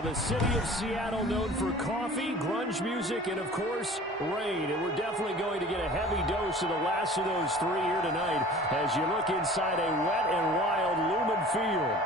Well, the city of Seattle known for coffee, grunge music, and, of course, rain. And we're definitely going to get a heavy dose of the last of those three here tonight as you look inside a wet and wild Lumen Field.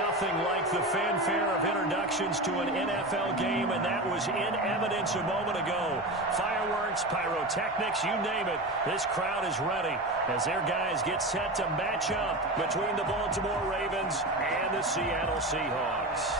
Nothing like the fanfare of introductions to an NFL game, and that was in evidence a moment ago. Fireworks, pyrotechnics, you name it. This crowd is ready as their guys get set to match up between the Baltimore Ravens and the Seattle Seahawks.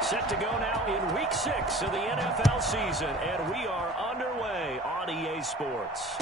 Set to go now in Week 6 of the NFL season, and we are underway on EA Sports.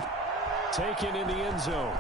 Taken in the end zone.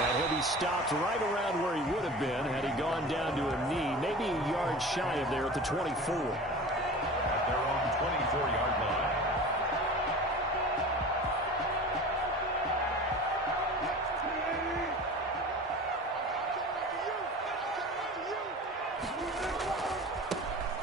And he'll be stopped right around where he would have been had he gone down to a knee, maybe a yard shy of there at the 24. At their own 24-yard line.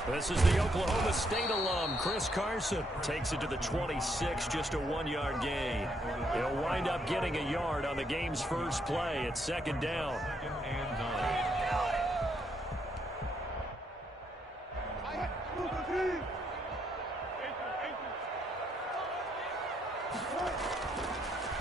This is the Oklahoma State alum, Chris Carson. Takes it to the 26, just a 1-yard gain. He'll wind up getting a yard on the game's first play at second down.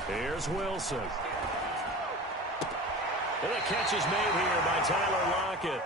Here's Wilson. And the catch is made here by Tyler Lockett.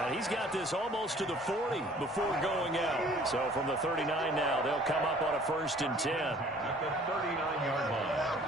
And he's got this almost to the 40 before going out. So from the 39 now, they'll come up on a 1st and 10. At the 39-yard line.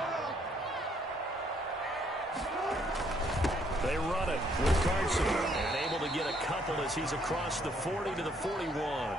They run it with Carson. And able to get a couple as he's across the 40 to the 41.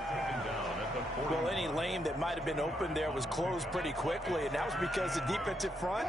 Well, any lane that might have been open there was closed pretty quickly, and that was because the defensive front,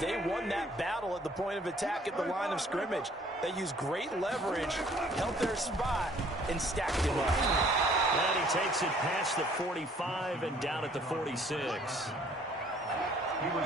they won that battle at the point of attack at the line of scrimmage. They used great leverage, held their spot, and stacked him up. And he takes it past the 45 and down at the 46.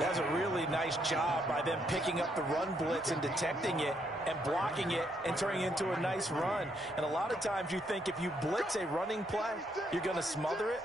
That's a really nice job by them picking up the run blitz and detecting it and blocking it and turning it into a nice run. And a lot of times you think if you blitz a running play, you're going to smother it.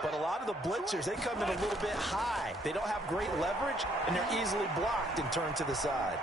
But a lot of the blitzers, they come in a little bit high. They don't have great leverage, and they're easily blocked and turned to the side.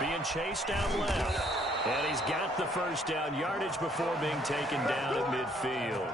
Being chased down left. And he's got the first down yardage before being taken down at midfield.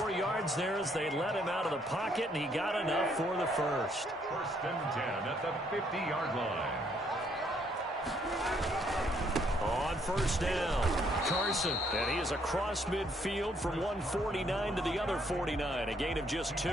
4 yards there as they let him out of the pocket, and he got enough for the first. 1st and 10 at the 50-yard line. On 1st down, Carson, and he is across midfield from one 49 to the other 49, a gain of just 2.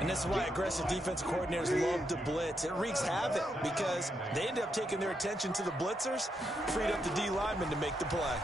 And this is why aggressive defense coordinators love to blitz. It wreaks havoc because they end up taking their attention to the blitzers, freed up the D lineman to make the play.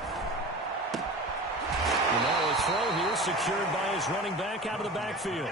And now a throw here secured by his running back out of the backfield.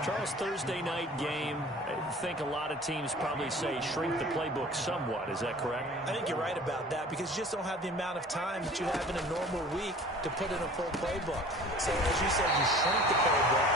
Charles, Thursday night game, I think a lot of teams probably say shrink the playbook somewhat. Is that correct? I think you're right about that because you just don't have the amount of time that you have in a normal week to put in a full playbook. So as you said, you shrink the playbook,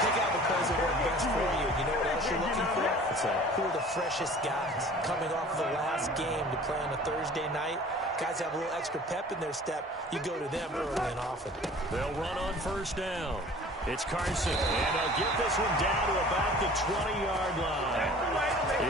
pick out the plays that work best for you. You know what else you're looking for? What's that? Who are the freshest guys coming off the last game to play on a Thursday night? Guys have a little extra pep in their step. You go to them early and often. They'll run on 1st down. It's Carson, and they'll get this one down to about the 20-yard line.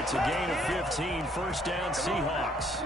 It's a gain of 15, 1st down Seahawks.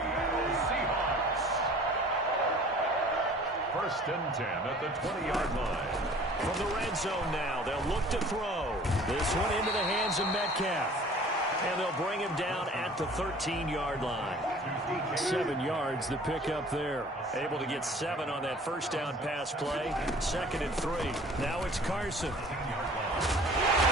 1st and 10 at the 20-yard line. From the red zone now, they'll look to throw. This one into the hands of Metcalf. And they'll bring him down at the 13-yard line. 7 yards, the pickup there. Able to get 7 on that 1st down pass play. 2nd and 3. Now it's Carson. And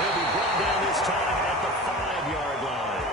he'll be brought down this time at the 5-yard line.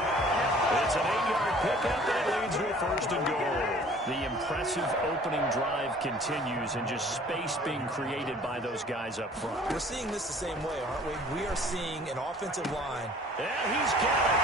It's an 8-yard pickup that leads with 1st and goal. The impressive opening drive continues and just space being created by those guys up front. We're seeing this the same way, aren't we? We are seeing an offensive line. And he's got it.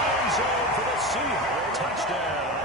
End zone for the Seahawks. Touchdown.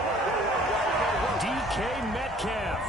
DK Metcalf.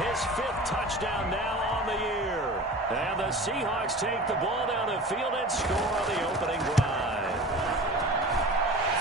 His 5th touchdown now on the year. And the Seahawks take the ball down the field and score on the opening drive.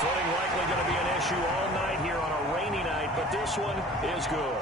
Footing likely going to be an issue all night here on a rainy night, but this one is good.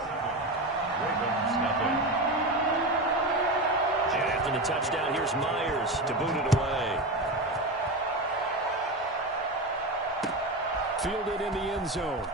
Ravens nothing. And after the touchdown, here's Myers to boot it away. Fielded in the end zone.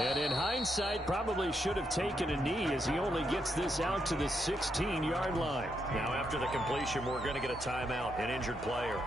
And in hindsight, probably should have taken a knee as he only gets this out to the 16-yard line. Now after the completion, we're going to get a timeout, an injured player.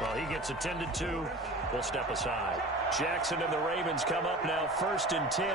Well, he gets attended to. We'll step aside. Jackson and the Ravens come up now 1st and 10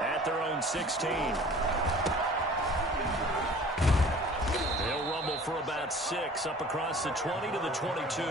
at their own 16. They'll rumble for about 6 up across the 20 to the 22.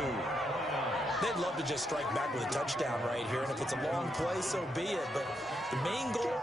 They'd love to just strike back with a touchdown right here, and if it's a long play, so be it. But the main goal,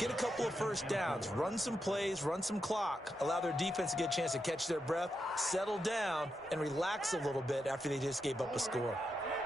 get a couple of first downs, run some plays, run some clock, allow their defense to get a chance to catch their breath, settle down, and relax a little bit after they just gave up a score.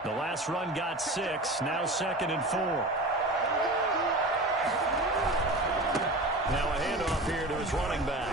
The last run got 6, now 2nd and 4. Now a handoff here to his running back.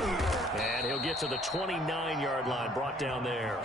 And he'll get to the 29-yard line, brought down there.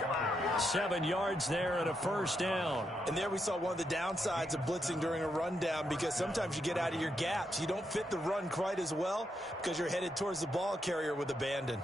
7 yards there and a first down. And there we saw one of the downsides of blitzing during a rundown, because sometimes you get out of your gaps. You don't fit the run quite as well because you're headed towards the ball carrier with abandon.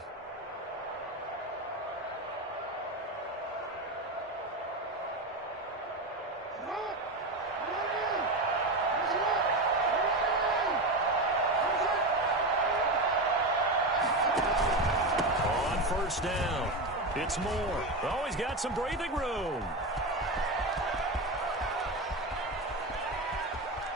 Down. It's Moore. Oh, he's got some breathing room.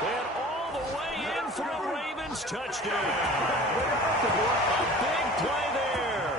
And all the way in for a Ravens touchdown. A big play there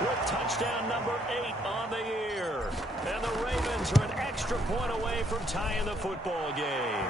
with touchdown number 8 on the year. And the Ravens are an extra point away from tying the football game.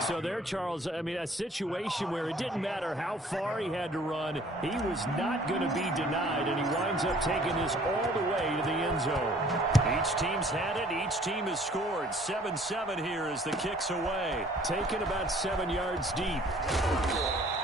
So there, Charles, I mean, a situation where it didn't matter how far he had to run, he was not going to be denied, and he winds up taking this all the way to the end zone. Each team's had it. Each team has scored. 7-7 here as the kick's away. Taken about 7 yards deep.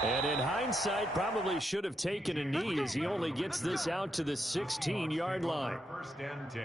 And in hindsight, probably should have taken a knee as he only gets this out to the 16-yard line. 1st and 10.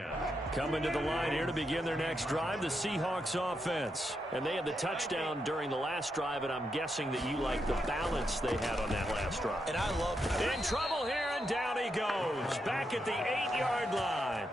Coming to the line here to begin their next drive, the Seahawks offense. And they had the touchdown during the last drive, and I'm guessing that you like the balance they had on that last drive. And I love it. In trouble here, and down he goes. Back at the 8-yard line.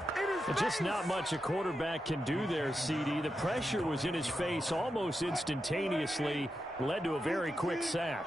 Just not much a quarterback can do there, CD. The pressure was in his face almost instantaneously, led to a very quick sack.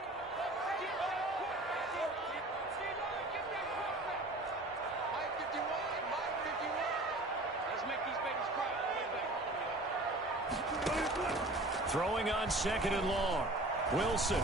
Throwing on 2nd and long. Wilson.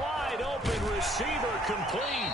Wide open receiver, complete.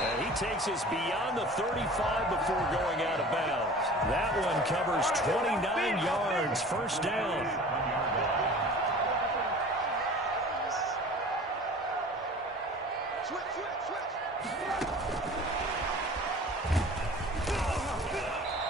And he takes us beyond the 35 before going out of bounds. That one covers 29 yards. First down.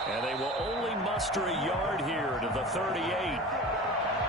And they will only muster a yard here to the 38.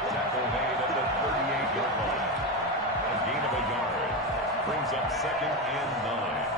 Tackle made at the 38-yard line. A gain of a yard. Brings up 2nd and 9.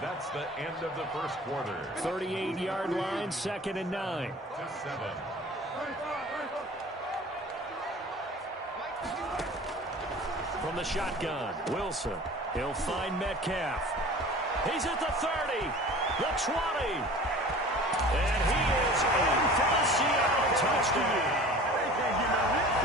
That's the end of the first quarter. 38-yard line, 2nd and 9. To 7. From the shotgun, Wilson. He'll find Metcalf. He's at the 30, the 20. And he is in for the Seattle touchdown.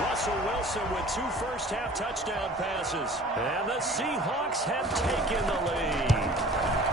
Russell Wilson with 2 first-half touchdown passes. And the Seahawks have taken the lead.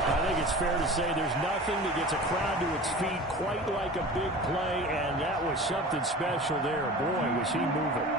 I think it's fair to say there's nothing that gets a crowd to its feet quite like a big play, and that was something special there. Boy, was he moving.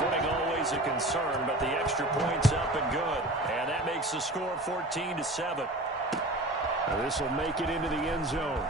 Footing always a concern, but the extra point's up and good. And that makes the score 14-7. This will make it into the end zone.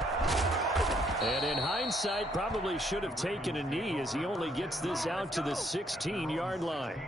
And in hindsight, probably should have taken a knee as he only gets this out to the 16-yard line.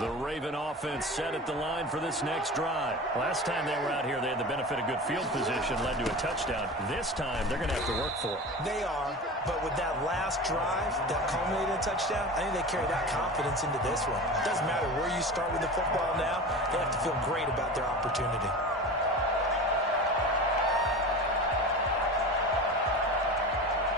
The Raven offense set at the line for this next drive. Last time they were out here, they had the benefit of good field position, led to a touchdown. This time, they're going to have to work for it. They are, but with that last drive that culminated in a touchdown, I think they carry that confidence into this one. It doesn't matter where you start with the football now. They have to feel great about their opportunity.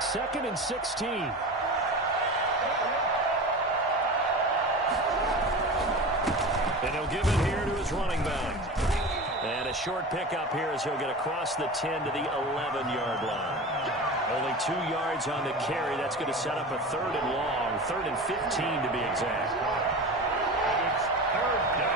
Second and 16. he'll give it here to his running back. And a short pickup here as he'll get across the 10 to the 11-yard line. Only 2 yards on the carry. That's going to set up a 3rd and long, 3rd and 15 to be exact. It's 3rd down.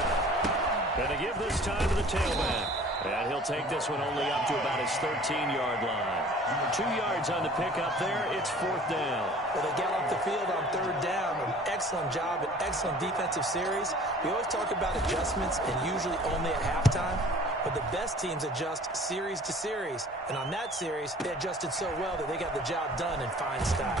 Going to give this time to the tailback. And he'll take this one only up to about his 13-yard line. 2 yards on the pickup there. It's 4th down. Well, they got off the field on 3rd down. An excellent job, an excellent defensive series. We always talk about adjustments and usually only at halftime. But the best teams adjust series to series. And on that series, they adjusted so well that they got the job done in fine style.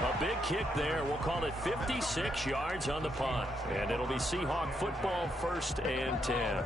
A big kick there. We'll call it 56 yards on the punt. And it'll be Seahawk football, 1st and 10.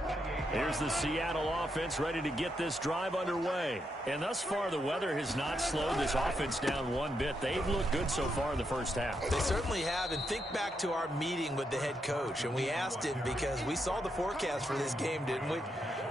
Here's the Seattle offense ready to get this drive underway. And thus far, the weather has not slowed this offense down one bit. They've looked good so far in the first half. They certainly have. And think back to our meeting with the head coach. And we asked him because we saw the forecast for this game, didn't we?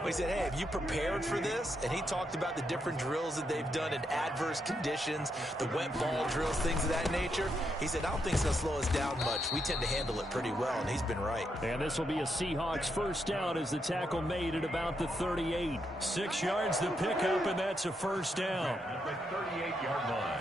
We said, hey, have you prepared for this? And he talked about the different drills that they've done in adverse conditions, the wet ball drills, things of that nature. He said, I don't think it's going to slow us down much. We tend to handle it pretty well, and he's been right. And this will be a Seahawks 1st down as the tackle made at about the 38. 6 yards the pickup, and that's a 1st down. At the 38-yard line.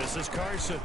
This is Carson.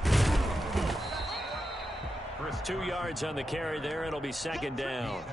2 yards on the carry there. It'll be 2nd down.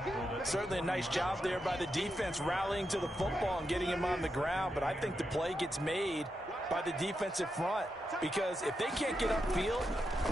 Certainly a nice job there by the defense rallying to the football and getting him on the ground, but I think the play gets made by the defensive front because if they can't get upfield,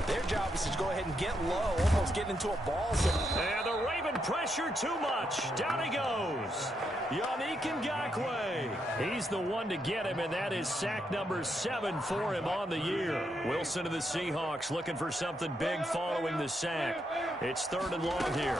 their job is to go ahead and get low, almost getting into a ball zone. And the Raven pressure too much. Down he goes. Yannick Ngakoue. He's the one to get him, and that is sack number 7 for him on the year. Wilson and the Seahawks looking for something big following the sack. It's 3rd and long here.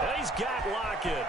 And he's got Lockett.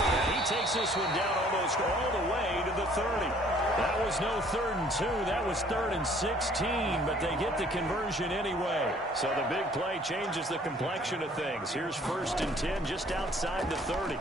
And he takes this one down almost all the way to the 30. That was no 3rd and 2. That was 3rd and 16, but they get the conversion anyway. So the big play changes the complexion of things. Here's 1st and 10 just outside the 30.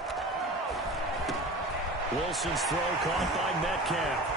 Wilson's throw caught by Metcalf.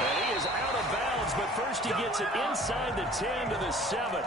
And he is out of bounds, but first he gets it inside the 10 to the 7.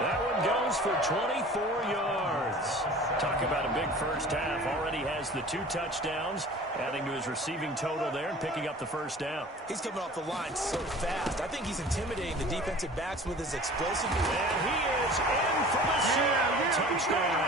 That one goes for 24 yards. Talk about a big first half. Already has the 2 touchdowns, adding to his receiving total there and picking up the 1st down. He's coming off the line so fast. I think he's intimidating the defensive backs with his explosive. And he is in for the Seattle touchdown.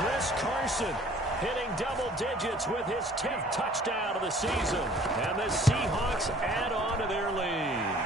Chris Carson hitting double digits with his 10th touchdown of the season. And the Seahawks add on to their lead.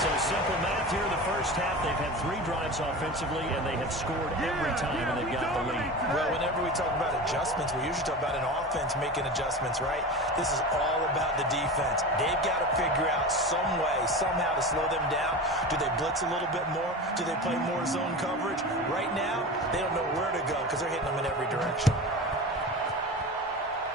So simple math here in the first half. They've had 3 drives offensively, and they have scored every time, and they've got the lead. Well, whenever we talk about adjustments, we usually talk about an offense making adjustments, right? This is all about the defense. They've got to figure out some way, somehow to slow them down. Do they blitz a little bit more? Do they play more zone coverage? Right now, they don't know where to go because they're hitting them in every direction.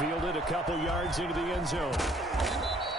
Fielded a couple yards into the end zone.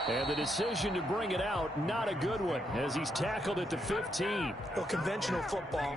And the decision to bring it out, not a good one, as he's tackled at the 15. Well, conventional football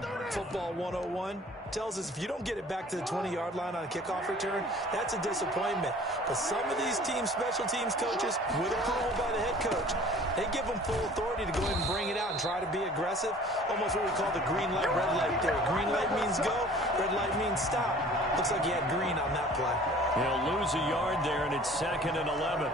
101, tells us if you don't get it back to the 20-yard line on a kickoff return, that's a disappointment. But some of these teams, special teams coaches, with approval by the head coach, they give them full authority to go ahead and bring it out and try to be aggressive. Almost what we call the green light, red light theory. Green light means go, red light means stop. Looks like he had green on that play. He'll lose a yard there, and it's 2nd and 11.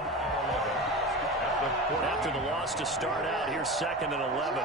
After the loss to start out, here's 2nd and 11.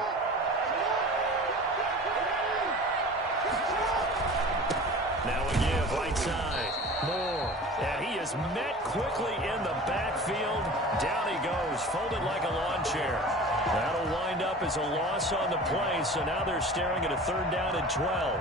Now a give, right side. Moore. And he is met quickly in the backfield. Down he goes, folded like a lawn chair. That'll wind up as a loss on the play, so now they're staring at a 3rd down and 12.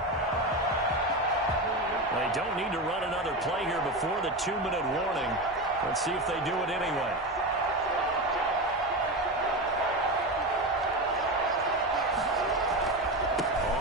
They don't need to run another play here before the 2-minute warning. Let's see if they do it anyway.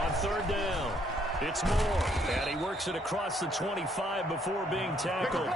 On 3rd down, it's Moore, and he works it across the 25 before being tackled.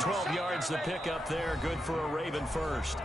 12 yards the pickup there, good for a Raven first.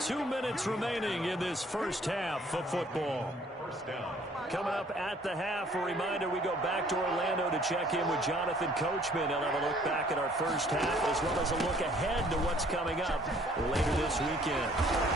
2 minutes remaining in this first half of football. First down. Coming up at the half, a reminder, we go back to Orlando to check in with Jonathan Coachman. He'll have a look back at our first half as well as a look ahead to what's coming up later this weekend.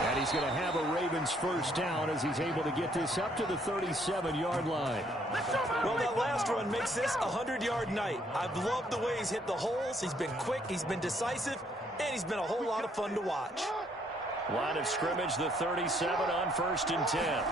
And he's going to have a Ravens first down as he's able to get this up to the 37-yard line. Well, that last run makes this a 100-yard night. I've loved the way he's hit the holes. He's been quick, he's been decisive, and he's been a whole lot of fun to watch. Line of scrimmage, the 37 on 1st and 10.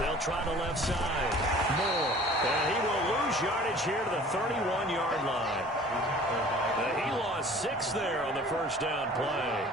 They'll try the left side. Moore. And he will lose yardage here to the 31-yard line. He lost 6 there on the first down play.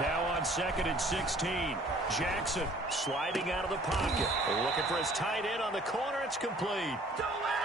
Now on 2nd and 16. Jackson sliding out of the pocket. Looking for his tight end on the corner. It's complete.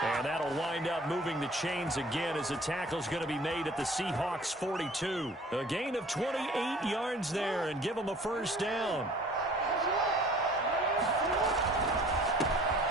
And that'll wind up moving the chains again as the tackle's going to be made at the Seahawks 42. A gain of 28 yards there and give them a first down.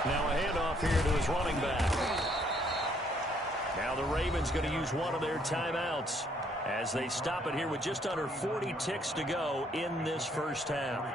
Now a handoff here to his running back. Now the Ravens going to use one of their timeouts as they stop it here with just under 40 ticks to go in this first half.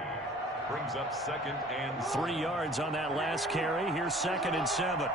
Brings up 2nd and 3 yards on that last carry. Here's 2nd and 7.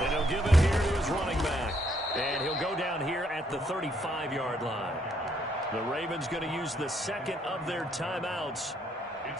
And he'll give it here to his running back. And he'll go down here at the 35-yard line. The Ravens going to use the second of their timeouts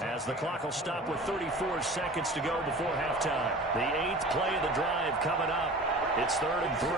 as the clock will stop with 34 seconds to go before halftime. The 8th play of the drive coming up. It's 3rd and 3.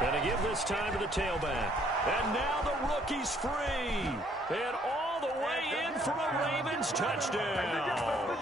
Going to give this time to the tailback. And now the rookie's free. And all the way in for a Ravens touchdown.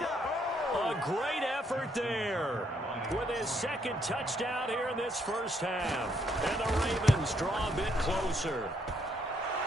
A great effort there with his 2nd touchdown here in this first half. And the Ravens draw a bit closer.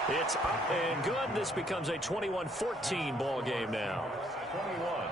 It's up and good. This becomes a 21-14 ball game now. 21.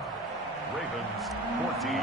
Ravens 14.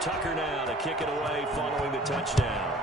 Tucker now to kick it away following the touchdown.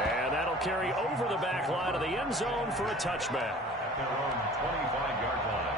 And that'll carry over the back line of the end zone for a touchback. At their own 25-yard line.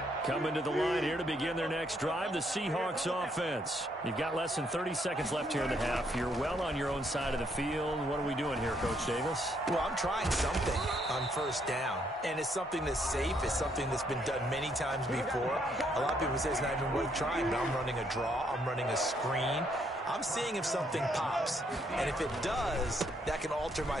Coming to the line here to begin their next drive, the Seahawks offense. You've got less than 30 seconds left here in the half. You're well on your own side of the field. What are we doing here, Coach Davis? Well, I'm trying something on first down, and it's something that's safe. It's something that's been done many times before. A lot of people say it's not even worth trying, but I'm running a draw. I'm running a screen. I'm seeing if something pops, and if it does, that can alter my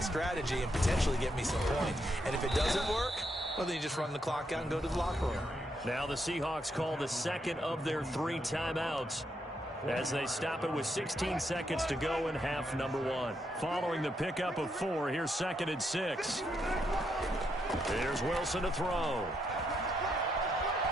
strategy and potentially get me some points. And if it doesn't work, well, then you just run the clock out and go to the locker room. Now the Seahawks call the second of their 3 timeouts as they stop it with 16 seconds to go in half number 1. Following the pickup of 4, here's 2nd and 6. Here's Wilson to throw.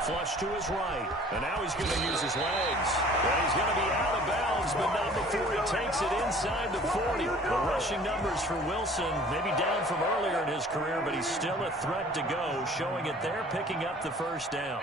Flush to his right. And now he's going to use his legs. And he's going to be out of bounds, but not before he takes it inside the 40. The rushing numbers for Wilson, maybe down from earlier in his career, but he's still a threat to go, showing it there, picking up the first down.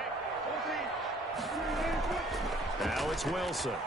Now it's Wilson.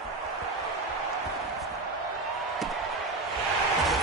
The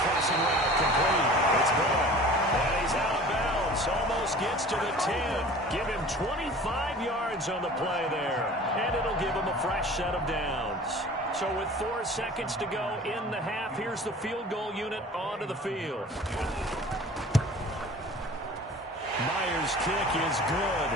passing route complete. It's gone. And he's out of bounds. Almost gets to the 10. Give him 25 yards on the play there. And it'll give him a fresh set of downs. So with 4 seconds to go in the half, here's the field goal unit onto the field. Myers' kick is good.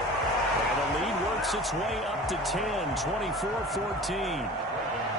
And the lead works its way up to 10, 24-14.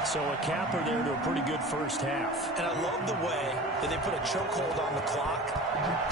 So a capper there to a pretty good first half. And I love the way that they put a chokehold on the clock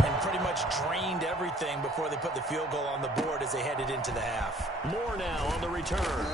and pretty much drained everything before they put the field goal on the board as they headed into the half. More now on the return.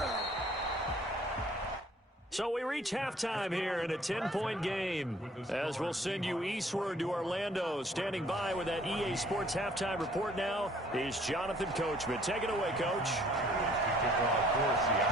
So we reach halftime here in a 10-point game as we'll send you eastward to Orlando. Standing by with that EA Sports halftime report now is Jonathan Coachman. Take it away, Coach.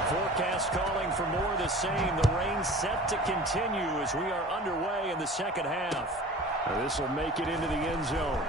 Forecast calling for more of the same. The rain set to continue as we are underway in the second half. This will make it into the end zone.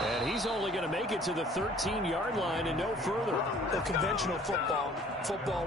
And he's only going to make it to the 13-yard line and no further. The conventional football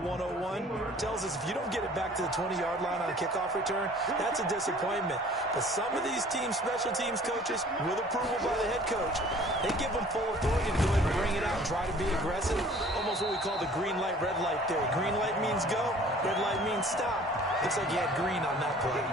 101, tells us if you don't get it back to the 20-yard line on a kickoff return, that's a disappointment. But some of these teams, special teams coaches, with approval by the head coach, they give them full authority to go ahead and bring it out and try to be aggressive. Almost what we call the green light, red light theory. Green light means go, red light means stop. Looks like he had green on that play.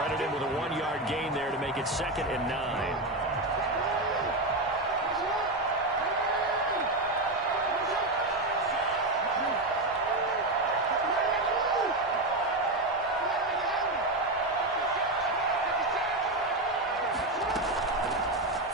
Credit him with a 1-yard gain there to make it 2nd and 9.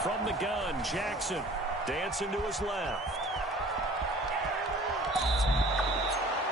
From the gun, Jackson dancing to his left.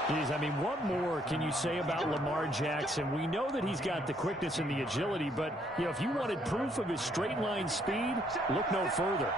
Geez, I mean, what more can you say about Lamar Jackson? We know that he's got the quickness and the agility, but, you know, if you wanted proof of his straight line speed, look no further.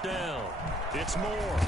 Down. It's Moore.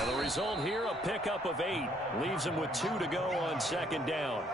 And the result here, a pickup of 8. Leaves him with 2 to go on 2nd down.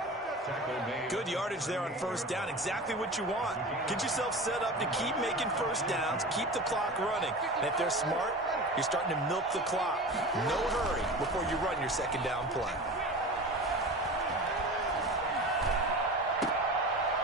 Good yardage there on 1st down. Exactly what you want. Get yourself set up to keep making 1st downs, keep the clock running. And if they're smart, you're starting to milk the clock. No hurry before you run your 2nd down play.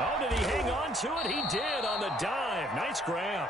Oh, did he hang on to it? He did on the dive. Nice grab.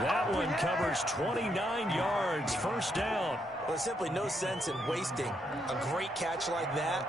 That one covers 29 yards. 1st down. Well, there's simply no sense in wasting a great catch like that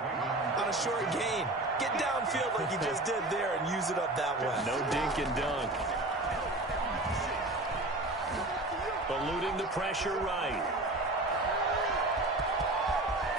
on a short gain. Get downfield like you just did there and use it up that way. No dink and dunk. Eluding the pressure right.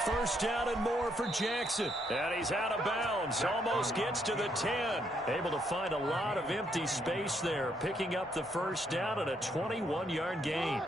1st down and more for Jackson. And he's out of bounds. Almost gets to the 10. Able to find a lot of empty space there. Picking up the 1st down and a 21-yard gain.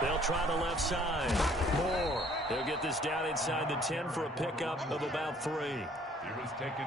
They'll try the left side. Moore. They'll get this down inside the 10 for a pickup of about 3.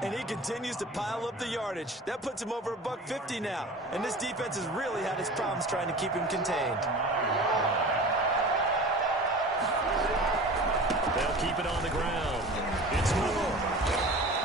And he continues to pile up the yardage. That puts him over $150 now. And this defense has really had its problems trying to keep him contained. They'll keep it on the ground. It's Moore.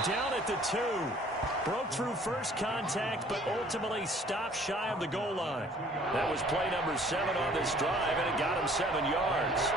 Down at the 2. Broke through first contact, but ultimately stopped shy of the goal line. That was play number 7 on this drive, and it got him 7 yards.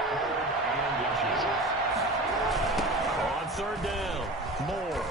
On 3rd down, Moore.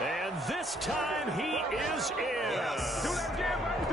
And this time he is in.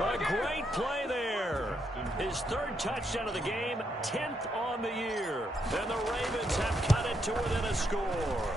A great play there. His 3rd touchdown of the game, 10th on the year. And the Ravens have cut it to within a score.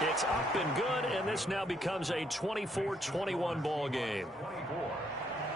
It's up and good, and this now becomes a 24-21 ball game. 24.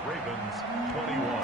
Ravens 21.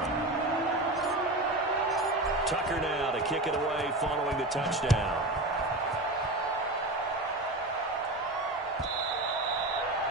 Tucker now to kick it away following the touchdown.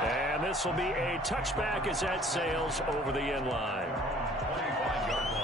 And this will be a touchback as that sails over the end line. 25-yard line.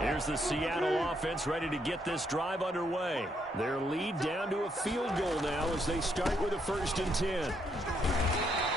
Here's the Seattle offense ready to get this drive underway. Their lead down to a field goal now as they start with a 1st and 10.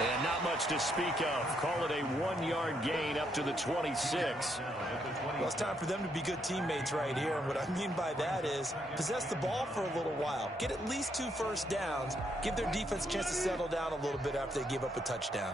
And not much to speak of. Call it a 1-yard gain up to the 26. Well, it's time for them to be good teammates right here. And what I mean by that is possess the ball for a little while. Get at least 2 1st downs. Give their defense a chance to settle down a little bit after they give up a touchdown.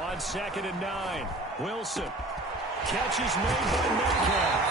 On 2nd and 9, Wilson. Catch is made by Metcalf.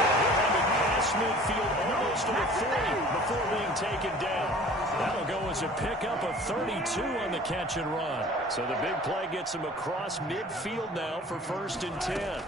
He'll have it past midfield almost to the 40 before being taken down. That'll go as a pickup of 32 on the catch and run. So the big play gets him across midfield now for 1st and 10.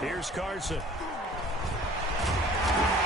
Here's Carson.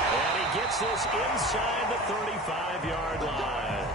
And he gets this inside the 35-yard line.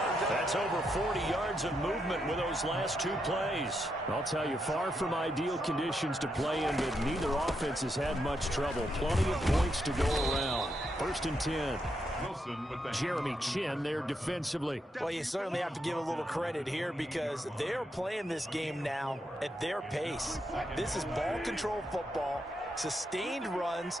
That's over 40 yards of movement with those last 2 plays. I'll tell you, far from ideal conditions to play in, but neither offense has had much trouble. Plenty of points to go around. 1st and 10. Wilson with the Jeremy Chin there defensively. Well, you certainly have to give a little credit here because they're playing this game now at their pace. This is ball control football, sustained runs,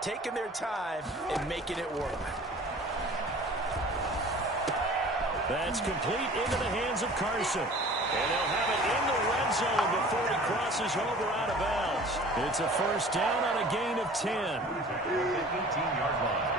taking their time, and making it work. That's complete into the hands of Carson. And they'll have it in the red zone before he crosses over out of bounds. It's a 1st down on a gain of 10. 18-yard line.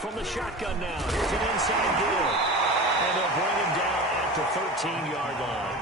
From the shotgun now, here's an inside give. And they'll bring him down at the 13-yard line.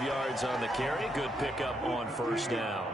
5 yards on the carry. Good pickup on 1st down.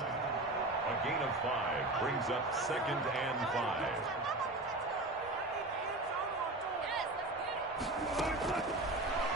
A gain of 5 brings up 2nd and 5.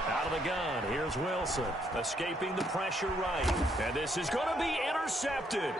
Out of the gun, here's Wilson, escaping the pressure right. And this is going to be intercepted.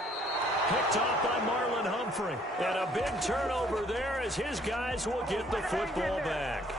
Picked off by Marlon Humphrey. And a big turnover there as his guys will get the football back.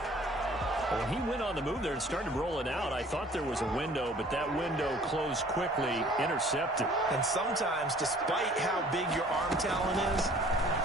When he went on the move there and started rolling out, I thought there was a window, but that window closed quickly, intercepted. And sometimes, despite how big your arm talent is,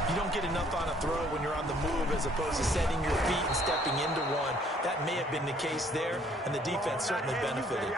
you don't get enough on a throw when you're on the move as opposed to setting your feet and stepping into one. That may have been the case there, and the defense certainly benefited.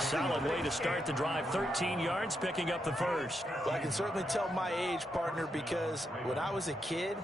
Solid way to start the drive. 13 yards, picking up the first. Well, I can certainly tell my age, partner, because when I was a kid,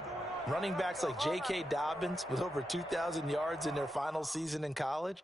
running backs like J.K. Dobbins with over 2,000 yards in their final season in college,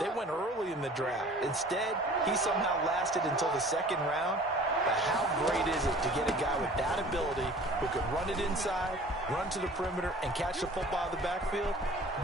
they went early in the draft. Instead, he somehow lasted until the 2nd round. But how great is it to get a guy with that ability who can run it inside, run to the perimeter, and catch the football out of the backfield?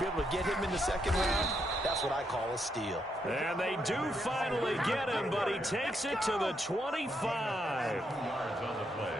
Be able to get him in the 2nd round, that's what I call a steal. And they do finally get him, but he takes it to the 25. Yards on the play.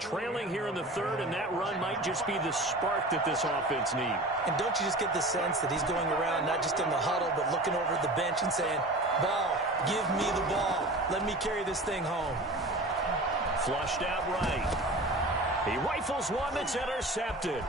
Trailing here in the 3rd, and that run might just be the spark that this offense needs. And don't you just get the sense that he's going around not just in the huddle, but looking over at the bench and saying, ball, give me the ball. Let me carry this thing home. Flushed out right. He rifles one that's intercepted.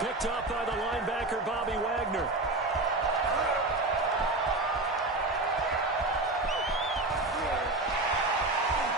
Picked up by the linebacker, Bobby Wagner.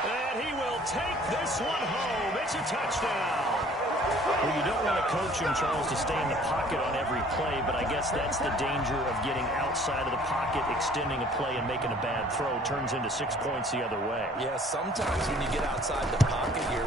And he will take this one home. It's a touchdown. Well, you don't want to coach him, Charles, to stay in the pocket on every play, but I guess that's the danger of getting outside of the pocket, extending a play, and making a bad throw. Turns into 6 points the other way. Yeah, sometimes when you get outside the pocket, your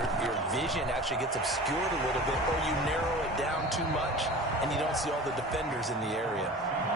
vision actually gets obscured a little bit, or you narrow it down too much, and you don't see all the defenders in the area.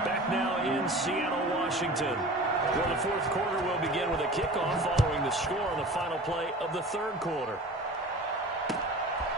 Back now in Seattle, Washington. Well, the 4th quarter will begin with a kickoff following the score on the final play of the 3rd quarter.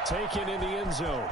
Taken in the end zone.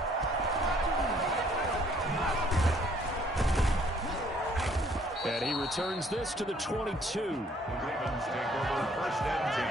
And he returns this to the 22. The Ravens take over 1st and 10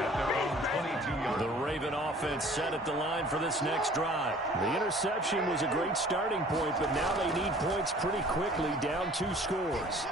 at their own 22-yard. The Raven offense set at the line for this next drive. The interception was a great starting point, but now they need points pretty quickly, down 2 scores.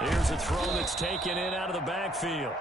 Here's a throw that's taken in out of the backfield.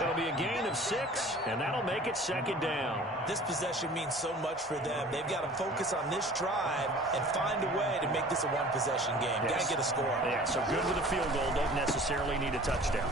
It'll be a gain of 6, and that'll make it 2nd down. This possession means so much for them. They've got to focus on this drive and find a way to make this a one-possession game. Yes. Got to get a score. Yeah, so good with a field goal. Don't necessarily need a touchdown.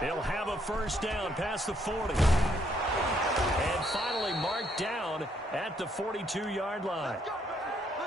He'll have a 1st down past the 40. And finally marked down at the 42-yard line.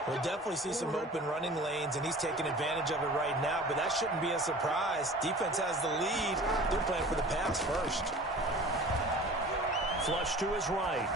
We'll definitely see some open running lanes, and he's taking advantage of it right now, but that shouldn't be a surprise. Defense has the lead. They're playing for the pass first. Flush to his right.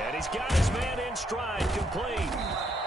And he's got his man in stride, complete.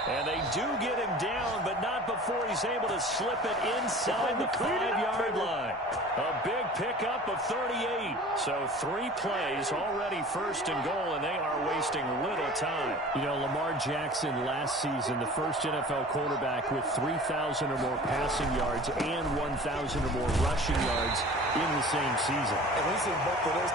And they do get him down, but not before he's able to slip it inside the 5-yard line. A big pickup of 38. So 3 plays already 1st and goal, and they are wasting little time. You know, Lamar Jackson last season, the first NFL quarterback with 3,000 or more passing yards and 1,000 or more rushing yards in the same season. And we see both of those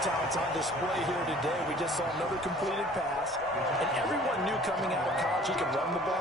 talents on display here today. We just saw another completed pass, and everyone knew coming out of college he could run the ball.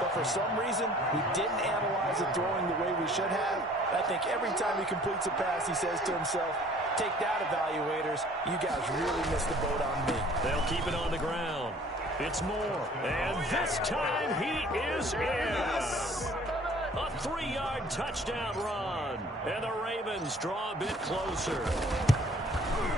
But for some reason, we didn't analyze it throwing the way we should have. I think every time he completes a pass, he says to himself, take that, evaluators. You guys really missed the boat on me. They'll keep it on the ground. It's Moore. And this time he is in. A 3-yard touchdown run. And the Ravens draw a bit closer.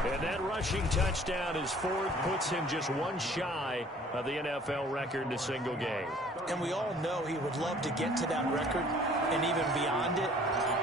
And that rushing touchdown is 4th, puts him just 1 shy of the NFL record in a single game. And we all know he would love to get to that record and even beyond it,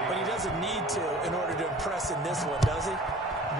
but he doesn't need to in order to impress in this one, does he?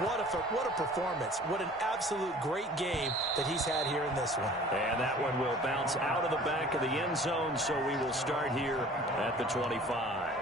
What a performance. What an absolute great game that he's had here in this one. And that one will bounce out of the back of the end zone, so we will start here at the 25.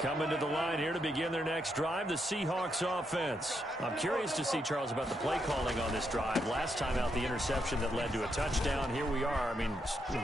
Coming to the line here to begin their next drive, the Seahawks offense. I'm curious to see, Charles, about the play calling on this drive. Last time out, the interception that led to a touchdown. Here we are. I mean,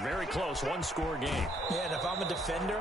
very close, one-score game. Yeah, and if I'm a defender,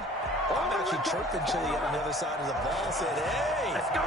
I'm actually chirping Chili on the other side of the ball and saying, hey, let's go.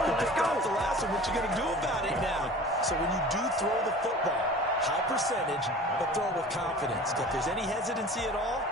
The last one, what you going to do about it now? So when you do throw the football, high percentage, but throw it with confidence. If there's any hesitancy at all,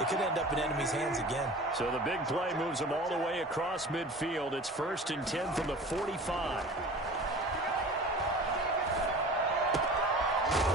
it could end up in enemy's hands again. So the big play moves them all the way across midfield. It's 1st and 10 from the 45.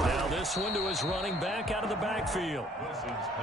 Now this one to his running back out of the backfield.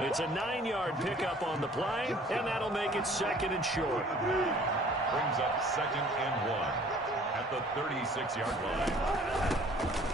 It's a 9-yard pickup on the play, and that'll make it 2nd and short. Brings up 2nd and 1 at the 36-yard line.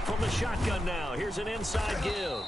From the shotgun now, here's an inside give.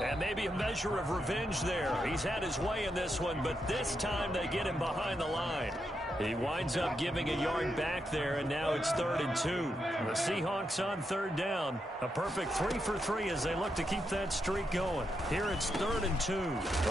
And maybe a measure of revenge there. He's had his way in this one, but this time they get him behind the line. He winds up giving a yard back there, and now it's 3rd and 2. The Seahawks on 3rd down. A perfect 3 for 3 as they look to keep that streak going. Here it's 3rd and 2.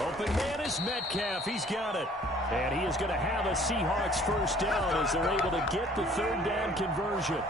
Open man is Metcalf. He's got it. And he is going to have a Seahawks 1st down as they're able to get the 3rd down conversion.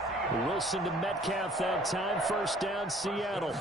Wilson to Metcalf that time. 1st down, Seattle.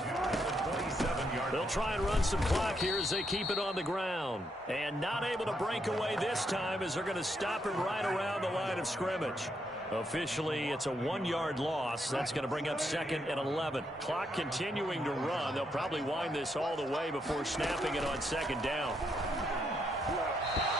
They'll try and run some clock here as they keep it on the ground. And not able to break away this time as they're going to stop him right around the line of scrimmage. Officially, it's a 1-yard loss. That's going to bring up 2nd and 11. Clock continuing to run. They'll probably wind this all the way before snapping it on 2nd down.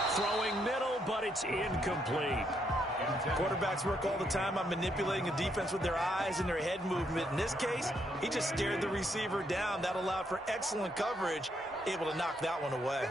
Throwing middle, but it's incomplete. Quarterbacks work all the time on manipulating a defense with their eyes and their head movement. In this case, he just stared the receiver down. That allowed for excellent coverage, able to knock that one away.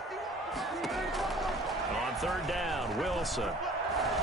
On 3rd down, Wilson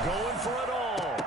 going for it all.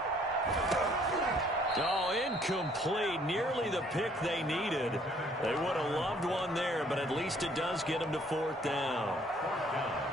Oh, incomplete. Nearly the pick they needed. They would have loved one there, but at least it does get them to 4th down.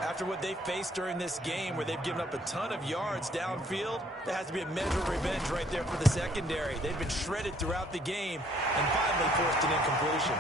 After what they faced during this game where they've given up a ton of yards downfield, there has to be a measure of revenge right there for the secondary. They've been shredded throughout the game and finally forced an incompletion.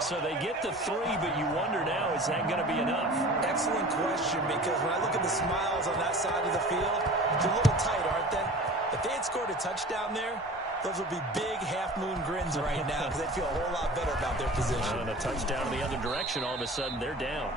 So they get the 3, but you wonder now, is that going to be enough? Excellent question, because when I look at the smiles on that side of the field, they're a little tight, aren't they? If they had scored a touchdown there, those would be big half-moon grins right now because they'd feel a whole lot better about their position. And a touchdown in the other direction, all of a sudden they're down.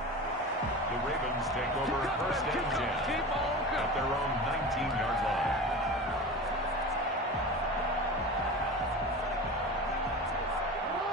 The Ravens take over 1st and 10 at their own 19-yard line.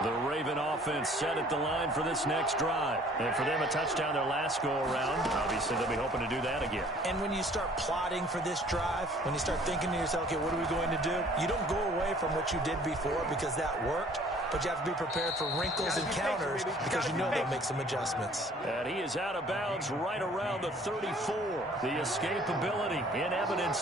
The Raven offense set at the line for this next drive. And for them, a touchdown their last go-around. Obviously, they'll be hoping to do that again. And when you start plotting for this drive, when you start thinking to yourself, okay, what are we going to do? You don't go away from what you did before because that worked. But you have to be prepared for wrinkles and counters because you know they'll make some adjustments. And he is out of bounds right around the 34. The escapability in evidence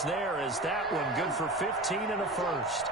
there is that one good for 15 and a 1st.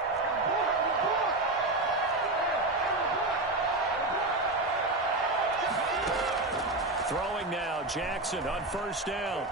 Throwing now, Jackson on 1st down.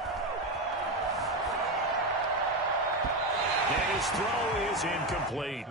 And his throw is incomplete.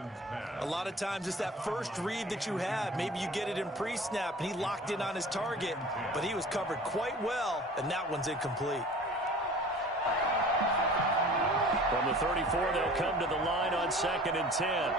A lot of times it's that first read that you have. Maybe you get it in pre-snap, and he locked in on his target, but he was covered quite well, and that one's incomplete. From the 34, they'll come to the line on 2nd and 10.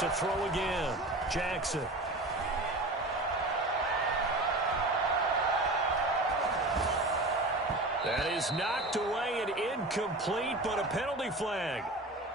To throw again, Jackson. That is knocked away and incomplete, but a penalty flag.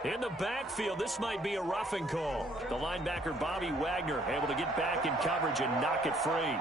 In the backfield, this might be a roughing call. The linebacker, Bobby Wagner, able to get back in coverage and knock it free.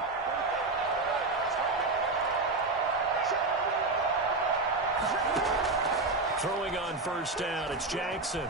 Throwing on 1st down, it's Jackson.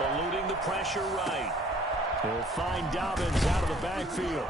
Eluding the pressure right. He'll find Dobbins out of the backfield.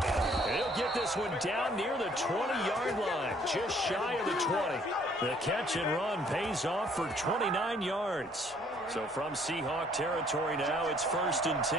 He'll get this one down near the 20-yard line, just shy of the 20. The catch and run pays off for 29 yards. So from Seahawk territory now, it's 1st and 10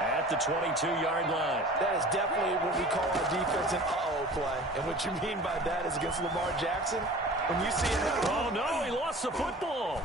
at the 22-yard line. That is definitely what we call our defense an uh-oh play. And what you mean by that is against Lamar Jackson, when you see it happen. Oh, no, he lost the football.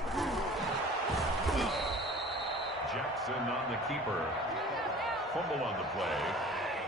Jackson on the keeper. Fumble on the play.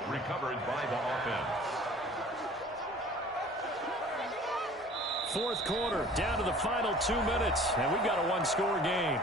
Recovered by the offense. Fourth quarter, down to the final 2 minutes, and we've got a one-score game.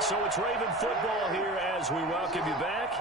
So it's Raven football here as we welcome you back.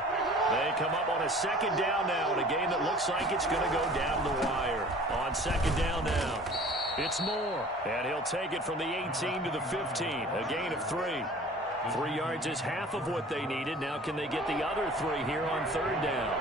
They come up on a second down now in a game that looks like it's going to go down the wire. On second down now, it's Moore, and he'll take it from the 18 to the 15, a gain of 3. 3 yards is half of what they needed. Now can they get the other 3 here on third down?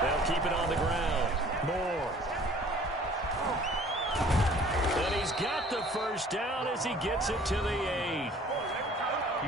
They'll keep it on the ground. Moore. And he's got the first down as he gets it to the 8.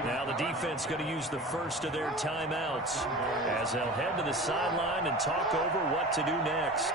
Now the defense going to use the first of their timeouts as they'll head to the sideline and talk over what to do next.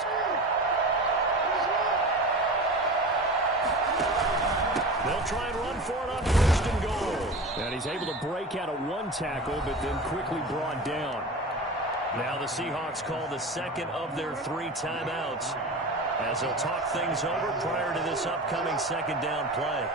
They'll try and run for it on first and goal. And he's able to break out of one tackle, but then quickly brought down. Now the Seahawks call the second of their 3 timeouts as they'll talk things over prior to this upcoming second down play.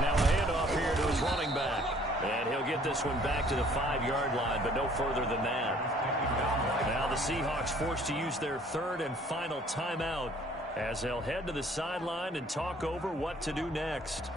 Now a handoff here to his running back. And he'll get this one back to the 5-yard line, but no further than that. Now the Seahawks forced to use their third and final timeout as they'll head to the sideline and talk over what to do next.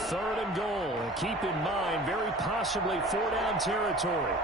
Third and goal. And keep in mind, very possibly 4-down territory.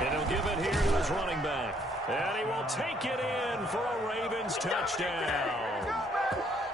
And he'll give it here to his running back. And he will take it in for a Ravens touchdown.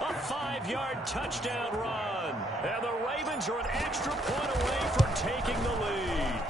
A 5-yard touchdown run. And the Ravens are an extra point away from taking the lead.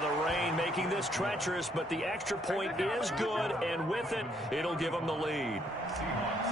The rain making this treacherous, but the extra point is good, and with it, it'll give them the lead. Seahawks,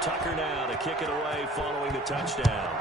34. Tucker now to kick it away following the touchdown.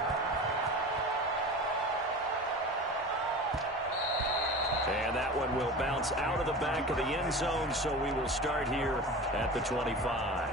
And that one will bounce out of the back of the end zone, so we will start here at the 25.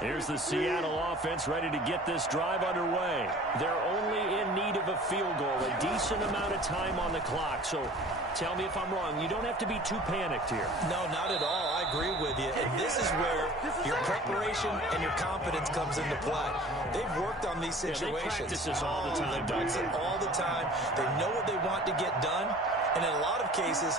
Here's the Seattle offense ready to get this drive underway. They're only in need of a field goal, a decent amount of time on the clock. So tell me if I'm wrong. You don't have to be too panicked here. No, not at all. I agree with you. And this is where your preparation and your confidence comes into play. They've worked on these situations. Yeah, they practice this all the time. They practice it all the time. They know what they want to get done. And in a lot of cases,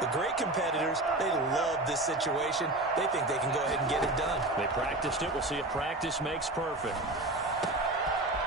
the great competitors, they love this situation. They think they can go ahead and get it done. They practiced it. We'll see if practice makes perfect.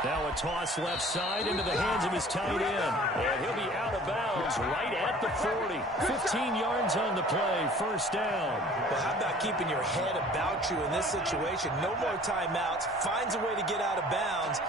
Now a toss left side into the hands of his tight end. And he'll be out of bounds right at the 40. 15 yards on the play. First down. Well, how about keeping your head about you in this situation? No more timeouts. Finds a way to get out of bounds.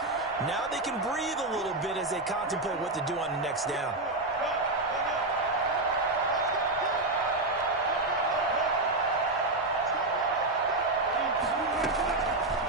Now they can breathe a little bit as they contemplate what to do on the next down.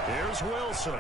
Here's Wilson.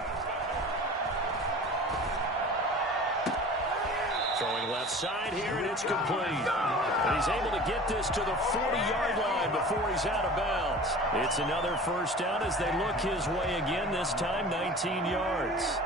Throwing left side here, and it's complete. And he's able to get this to the 40-yard line before he's out of bounds. It's another first down as they look his way again, this time 19 yards.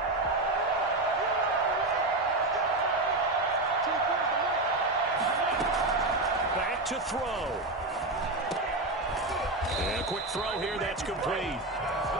Back to throw. And a quick throw here, that's complete.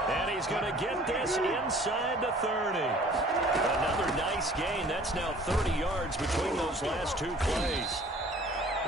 And he's going to get this inside the 30. Another nice gain. That's now 30 yards between those last 2 plays.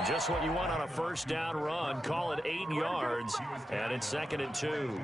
Just what you want on a first down run. Call it 8 yards, and it's 2nd and 2.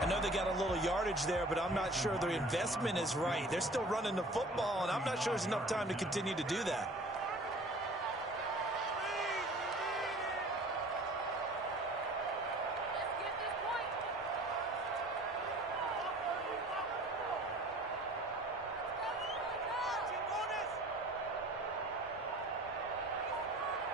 I know they got a little yardage there, but I'm not sure their investment is right. They're still running the football, and I'm not sure there's enough time to continue to do that.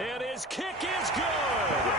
And his kick is good.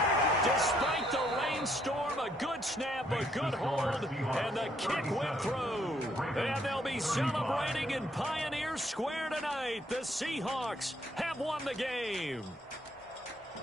Despite the rainstorm, a good snap, a good hold, and the kick went through. And they'll be celebrating in Pioneer Square tonight. The Seahawks have won the game.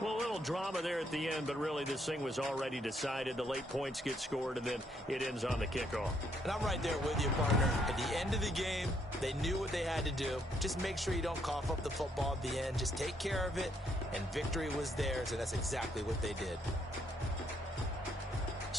Well, a little drama there at the end, but really this thing was already decided. The late points get scored, and then it ends on the kickoff. And I'm right there with you, partner. At the end of the game, they knew what they had to do. Just make sure you don't cough up the football at the end. Just take care of it, and victory was theirs, and that's exactly what they did.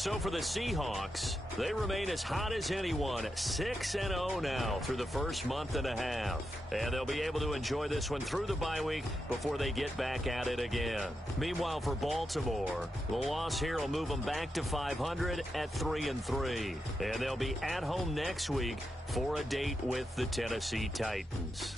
So for the Seahawks, they remain as hot as anyone, 6-0 now through the first month and a half. And they'll be able to enjoy this one through the bye week before they get back at it again. Meanwhile, for Baltimore, the loss here will move them back to 500 at 3-3. And they'll be at home next week for a date with the Tennessee Titans.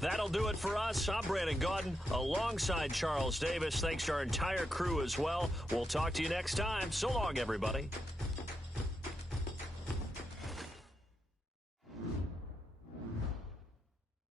That'll do it for us. I'm Brandon Gaudin alongside Charles Davis. Thanks to our entire crew as well. We'll talk to you next time. So long, everybody.